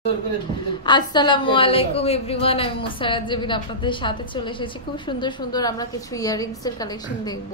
আসসালামু আলাইকুম এভরিওয়ান, আমি মুসারাত জেবিন আপনাদের সাথে চলে এসেছি। খুব সুন্দর সুন্দর আমরা কিছু ইয়াররিংস এর কালেকশন দেখব।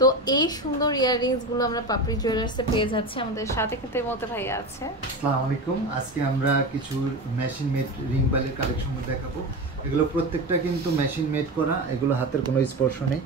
তো এই সুন্দর ইয়াররিংস গুলো আমরা পাপড়ি জুয়েলার্সে পেয়ে যাচ্ছি। আমাদের সাথে কিন্তু মতে ভাইয়া আছে। আসসালামু আলাইকুম। আজকে আমরা কিছু মেশিন মেড রিং বালির কালেকশন দেখাবো। এগুলো প্রত্যেকটা কিন্তু মেশিন মেড করা, এগুলো হাতের কোনো স্পর্শ নেই।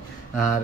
আর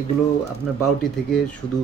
এগুলো আপনার বাউটি থেকে শুধু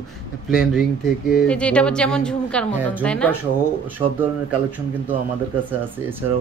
প্লেন রিং থেকে এটা যেমন ঝুমকার মতন, তাই না? ঝুমকা সহ সব ধরনের কালেকশন কিন্তু আমাদের কাছে আছে। এছাড়াও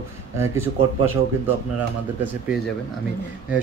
কিছু কটপাশাও কিন্তু আপনারা আমাদের কাছে পেয়ে যাবেন। আমি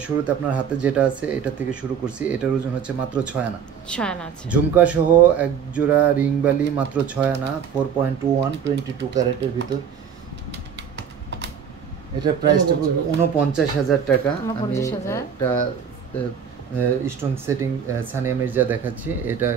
শুরুতে আপনার হাতে যেটা আছে এটা থেকে শুরু করছি। এটার ওজন হচ্ছে মাত্র 6 আনা। 6 আনা আছে। ঝুমকা সহ এক জোড়া রিং বালি মাত্র 6 আনা, 4.21 22 ক্যারেটের ভিতর। এটা প্রাইসটা 49,000 টাকা। আমি একটা স্টোন সেটিং সানিয়া মির্জা দেখাচ্ছি। এটা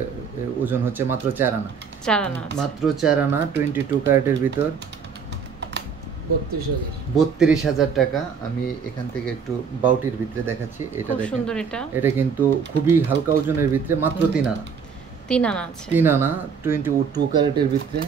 ওজন হচ্ছে মাত্র 4 আনা। 4 আনা মাত্র 4 আনা 22 ক্যারেটের ভিতর, 32,000 টাকা। আমি এখান থেকে একটু বাউটির ভিতরে দেখাচ্ছি। এটা দেখেন, এটা কিন্তু খুবই হালকা ওজনের ভিতরে, মাত্র 3 আনা। 3 আনা আছে। 3 আনা 22 ক্যারেটের ভিতরে,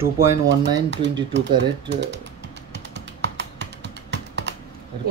2.19 22 ক্যারেট।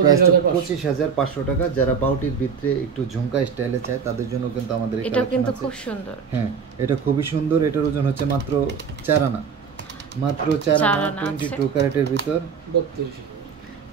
প্রাইস 25,500 টাকা। যারা বাউটির ভিতরে একটু ঝুমকা স্টাইলে চায় তাদের জন্য কিন্তু আমাদের এটা কিন্তু খুব সুন্দর। হ্যাঁ, এটা খুবই সুন্দর। এটার ওজন হচ্ছে মাত্র 4 আনা। মাত্র 4 আনা 22 ক্যারেটের ভিতর,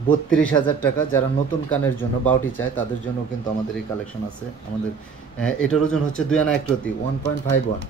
32,000 টাকা। যারা নতুন কানের জন্য বাউটি চায় তাদের জন্য কিন্তু আমাদের এই কালেকশন আছে। আমাদের এটার ওজন হচ্ছে 2 আনা 1 রতি, 1.51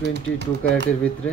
22 ক্যারেটের ভিতরে,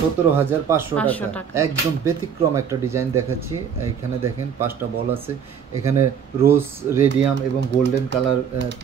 17,500 টাকা। একদম ব্যতিক্রম একটা ডিজাইন দেখাচ্ছি। এখানে দেখেন 5টা বল আছে। এখানে রোজ, রেডিয়াম এবং গোল্ডেন কালার,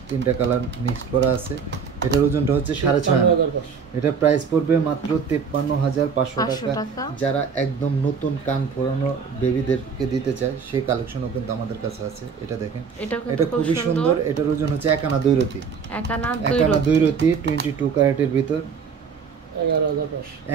3টা কালার মিক্সড করা আছে। এটার ওজনটা হচ্ছে 6,500। এটা প্রাইস পড়বে মাত্র 53,500 টাকা। যারা একদম নতুন কান ফোরানো বেবিদেরকে দিতে চায় সেই কালেকশনও কিন্তু আমাদের কাছে আছে। এটা দেখেন, এটা খুবই সুন্দর। এটার ওজন হচ্ছে 1 আনা 2 রতি, 1 আনা 2 রতি 22 ক্যারেটের ভিতর,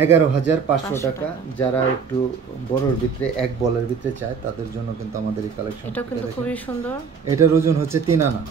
11,500 টাকা। যারা একটু বড়র ভিতরে এক বলের ভিতরে চায় তাদের জন্য কিন্তু আমাদের এই কালেকশন। এটা কিন্তু খুবই সুন্দর। এটার ওজন হচ্ছে 3 আনা।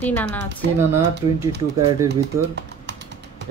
3 আনা আছে। 3 আনা 22 ক্যারেটের ভিতর।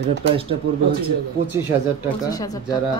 এটার প্রাইসটা পড়বে হচ্ছে 25,000 টাকা। যারা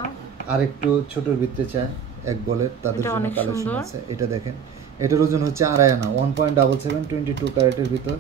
আরেকটু ছোটর ভিতরে চায় এক বলের তাদের জন্য কালেকশন আছে। এটা দেখেন, এটার ওজন হচ্ছে 2.5 আনা, 1.77 22 ক্যারেটের ভিতর,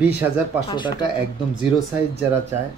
20,500 টাকা। একদম জিরো সাইজ যারা চায়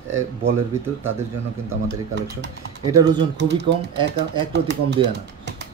বলের ভিতর তাদের জন্য কিন্তু আমাদের এই কালেকশন। এটার ওজন খুবই কম, এক রতি কম 2 আনা,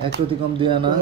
1 রতি কম 2 আনা,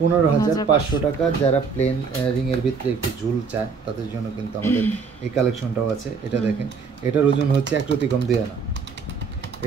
15,500 টাকা। যারা প্লেন রিং এর ভিতরে একটু ঝুল চায় তাদের জন্য কিন্তু আমাদের এই কালেকশনটাও আছে। এটা দেখেন, এটার ওজন হচ্ছে 1 রতি কম 2 আনা।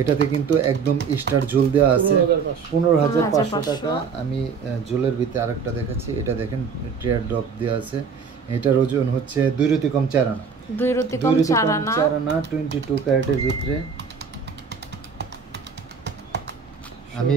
এটাতে কিন্তু একদম স্টার ঝুল দেওয়া আছে, 15,500 টাকা। আমি ঝুলের ভিতরে আরেকটা দেখাচ্ছি। এটা দেখেন, টিয়ার ড্রপ দেওয়া আছে। এটার ওজন হচ্ছে 2 রতি কম 4 আনা, 2 রতি কম 4 আনা 22 ক্যারেটের ভিতরে। আমি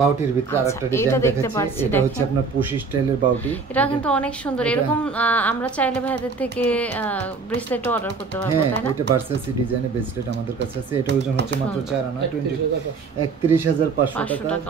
বাউটির ভিতরে আরেকটা ডিজাইন দেখাচ্ছি। এটা হচ্ছে আপনার পুশি স্টাইলের বাউটি। এটা কিন্তু অনেক সুন্দর। এরকম আমরা চাইলে ভাইদের থেকে ব্রেসলেটও অর্ডার করতে পারবো, তাই না? এটা ভার্সাসি ডিজাইনের ব্রেসলেট আমাদের কাছে আছে। এটা ওজন হচ্ছে মাত্র 4 আনা, 31,500 টাকা।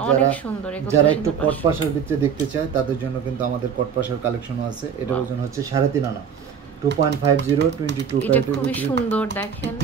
যারা একটু কটপাশার ভিতরে দেখতে চায় তাদের জন্য কিন্তু আমাদের কটপাশার কালেকশনও আছে। এটা ওজন হচ্ছে 3.5 আনা, 2.50 22 ক্যারেটের। খুবই সুন্দর। দেখেন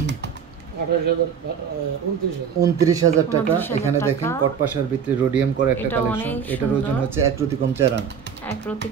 29,000 টাকা। এখানে দেখেন কটপাশার ভিতরে রোডিয়াম করা একটা কালেকশন। এটার ওজন হচ্ছে 1 রতি কম 4 আনা, 1 রতি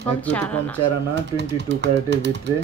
কম 4 আনা 22 ক্যারেটের ভিতরে,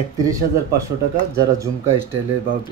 31,500 টাকা। যারা ঝুমকা স্টাইলের বাউটি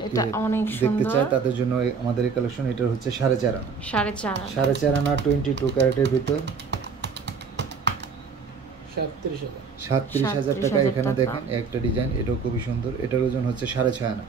দেখতে চায় তাদের জন্য আমাদের এই কালেকশন। এটা হচ্ছে 4.5 আনা, 4.5 আনা 22 ক্যারেটের ভিতর, 37,000 টাকা। এখানে দেখেন একটা ডিজাইন, এটাও খুবই সুন্দর। এটার ওজন হচ্ছে 6.5 আনা,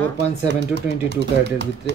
4.72 22 ক্যারেটের ভিতরে,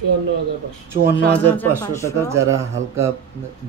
54,500 টাকা। যারা হালকা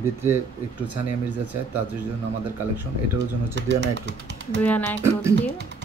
ভিতরে একটু ছানিয়া মির্জা চায় তাদের জন্য আমাদের কালেকশন। এটার ওজন হচ্ছে 2 আনা 1 রতি,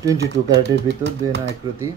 22 ক্যারেটের ভিতর, 2 আনা 1 রতি,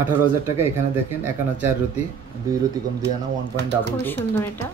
18,000 টাকা। এখানে দেখেন 1 আনা 4 রতি, 2 রতি কম 2 আনা, 1.22। খুব সুন্দর। এটা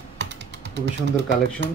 খুবই সুন্দর কালেকশন।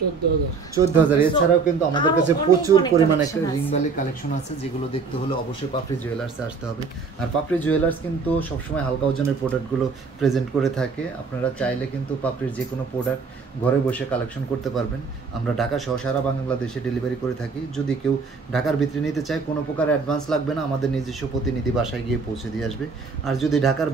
14,000। এছাড়াও কিন্তু আমাদের কাছে আরো প্রচুর অনেক পরিমাণে collection আছে। রিং ভ্যালি কালেকশন আছে, যেগুলো দেখতে হলে অবশ্যই পাপড়ি জুয়েলার্সে আসতে হবে। আর পাপড়ি জুয়েলার্স কিন্তু সবসময় হালকা ওজনের প্রোডাক্টগুলো প্রেজেন্ট করে থাকে। আপনারা চাইলে কিন্তু পাপড়ির যে কোনো প্রোডাক্ট ঘরে বসে কালেকশন করতে পারবেন। আমরা ঢাকা সহ সারা বাংলাদেশে ডেলিভারি করে থাকি। যদি কেউ ঢাকার ভিতরে নিতে চায়, কোনো প্রকার অ্যাডভান্স লাগবে না, আমাদের নিজস্ব প্রতিনিধি বাসায় গিয়ে পৌঁছে দিয়ে আসবে। আর যদি ঢাকার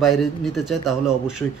বাইরে নিতে চায় তাহলে অবশ্যই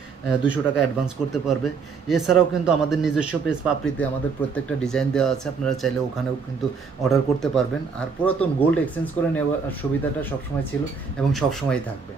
200 টাকা অ্যাডভান্স করতে পারবে। এছাড়াও কিন্তু আমাদের নিজস্ব পেজ পাপড়িতে আমাদের প্রত্যেকটা ডিজাইন দেওয়া আছে, আপনারা চাইলে ওখানেও কিন্তু অর্ডার করতে পারবেন। আর পুরাতন গোল্ড এক্সচেঞ্জ করে নেওয়ার সুবিধাটা সবসময় ছিল এবং সবসময়ই থাকবে।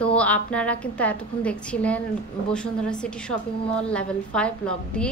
তো আপনারা কিন্তু এতক্ষণ দেখছিলেন Bashundhara city shopping mall level 5 block D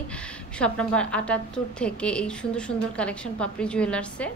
shop number 78 থেকে এই সুন্দর সুন্দর কালেকশন পাপড়ি জুয়েলার্সে।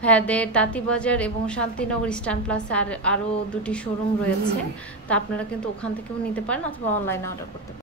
ভাইয়াদের তাঁতিবাজার এবং শান্তিনগর স্টান প্লাসে আরও 2টি শোরুম রয়েছে, তা আপনারা কিন্তু ওখান থেকেও নিতে পারেন অথবা অনলাইনে অর্ডার করতে পারেন।